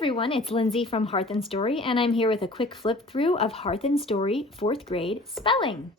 everyone, it's Lindsay from Hearth Story, and I'm here with a quick flip through of Hearth Story 4th grade spelling.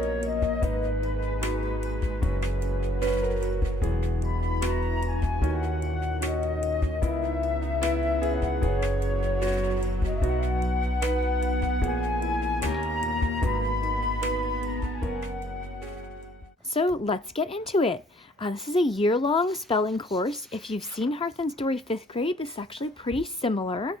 So let's get into it. This is a year-long spelling course. If you've seen Hearth Story 5th grade, this is actually pretty similar.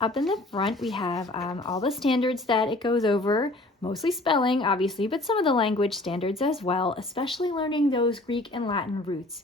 Up in the front, we have all the standards that it goes over, mostly spelling, obviously, but some of the language standards as well, especially learning those Greek and Latin roots.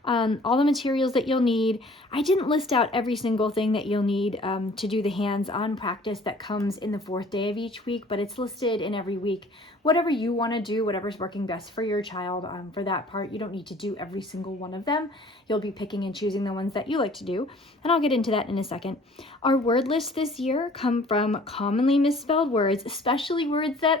All the materials that you'll need. I didn't list out every single thing that you'll need to do the hands-on practice that comes in the 4th day of each week, but it's listed in every week. Whatever you want to do, whatever's working best for your child, for that part, you don't need to do every single one of them. You'll be picking and choosing the ones that you like to do, and I'll get into that in a second. Our word lists this year come from commonly misspelled words, especially words that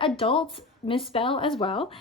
adults misspell as well.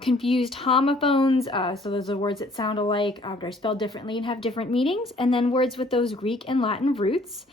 Confused homophones, so those are words that sound alike but are spelled differently and have different meanings, and then words with those Greek and Latin roots,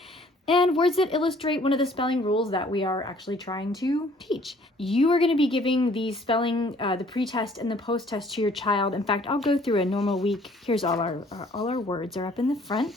and words that illustrate one of the spelling rules that we are actually trying to teach. You are going to be giving the spelling, the pre-test and the post-test to your child. In fact, I'll go through a normal week. Here's all our words are up in the front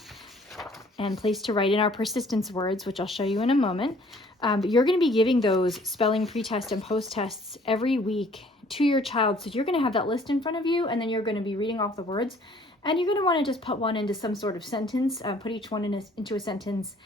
and placed to write in our persistence words, which I'll show you in a moment. But you're going to be giving those spelling pre-test and post-tests every week to your child. So you're going to have that list in front of you, and then you're going to be reading off the words, and you're going to want to just put one into some sort of sentence, put each one into a sentence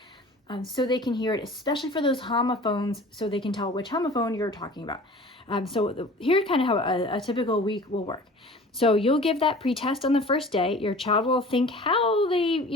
so they can hear it, especially for those homophones, so they can tell which homophone you're talking about. Here's kind of how a typical week will work. So you'll give that pre-test on the first day. Your child will think how they,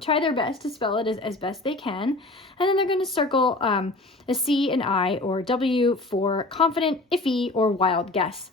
try their best to spell it as best they can. And then they're going to circle a C, an I, or W for confident, iffy, or wild guess.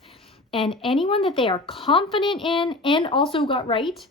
And anyone that they are confident in and also got right,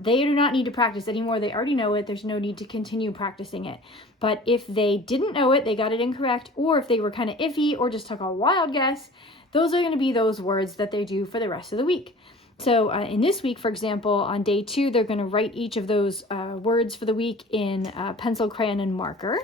they do not need to practice anymore. They already know it. There's no need to continue practicing it. But if they didn't know it, they got it incorrect, or if they were kind of iffy or just took a wild guess, those are going to be those words that they do for the rest of the week. So in this week, for example, on day 2, they're going to write each of those words for the week in pencil, crayon, and marker.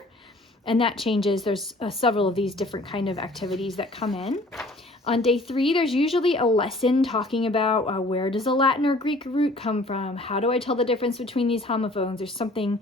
And that changes. There's several of these different kind of activities that come in. On day 3, there's usually a lesson talking about where does a Latin or Greek root come from? How do I tell the difference between these homophones? There's something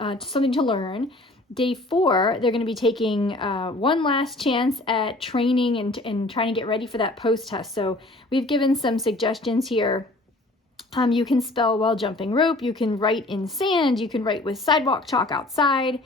to learn. Day 4, they're going to be taking one last chance at training and trying to get ready for that post-test. So we've given some suggestions here. You can spell while jumping rope. You can write in sand. You can write with sidewalk chalk outside.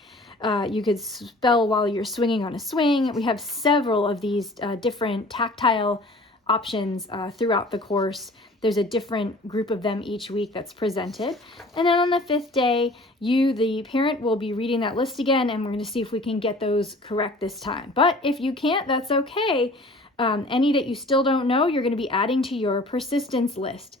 You could spell while you're swinging on a swing. We have several of these different tactile options throughout the course. There's a different group of them each week that's presented. And then on the 5th day, you, the parent, will be reading that list again, and we're going to see if we can get those correct this time. But if you can't, that's okay. Any that you still don't know, you're going to be adding to your persistence list.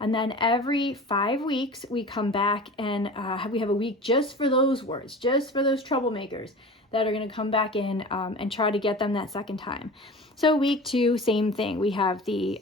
And then every 5 weeks, we come back and we have a week just for those words, just for those troublemakers that are going to come back in and try to get them that second time. So week 2, same thing. We have the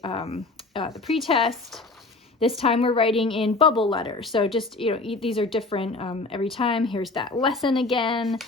pre-test. This time we're writing in bubble letters. So just, these are different every time. Here's that lesson again.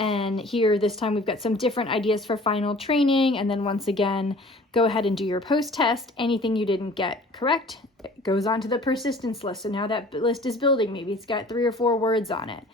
And here this time we've got some different ideas for final training. And then once again, go ahead and do your post-test. Anything you didn't get correct goes onto the persistence list. So now that list is building. Maybe it's got 3 or 4 words on it.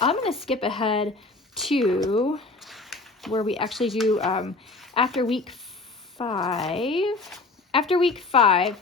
I'm going to skip ahead to where we actually do after week 5. After week 5,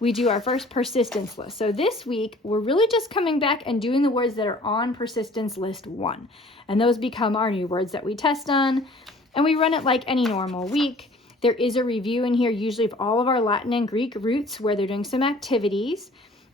we do our first persistence list. So this week, we're really just coming back and doing the words that are on persistence list 1. And those become our new words that we test on. And we run it like any normal week. There is a review in here, usually of all of our Latin and Greek roots, where they're doing some activities.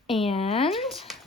And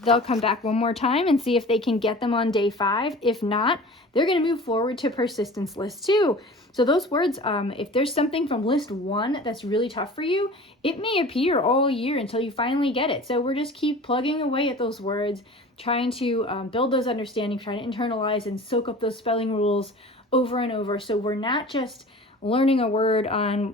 they'll come back one more time and see if they can get them on day 5. If not, they're going to move forward to persistence list 2. So those words, if there's something from list 1 that's really tough for you, it may appear all year until you finally get it. So we're just keep plugging away at those words, trying to build those understandings, trying to internalize and soak up those spelling rules over and over. So we're not just learning a word on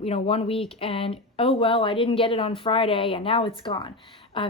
1 week and, oh well, I didn't get it on Friday and now it's gone.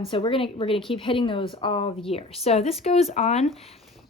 So we're gonna keep hitting those all year. So this goes on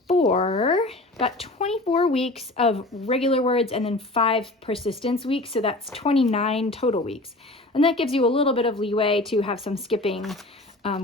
for about 24 weeks of regular words and then 5 persistence weeks. So that's 29 total weeks. And that gives you a little bit of leeway to have some skipping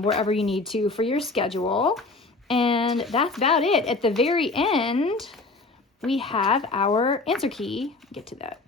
wherever you need to for your schedule. And that's about it. At the very end, we have our answer key. Get to that.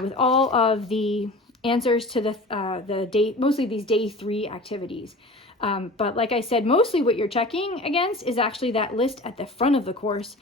With all of the answers to the day, mostly these day 3 activities. But like I said, mostly what you're checking against is actually that list at the front of the course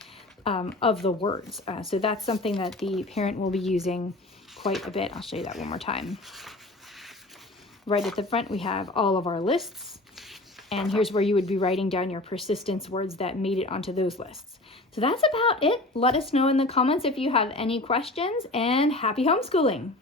of the words. So that's something that the parent will be using quite a bit. I'll show you that one more time. Right at the front, we have all of our lists. And here's where you would be writing down your persistence words that made it onto those lists. So that's about it. Let us know in the comments if you have any questions, and happy homeschooling.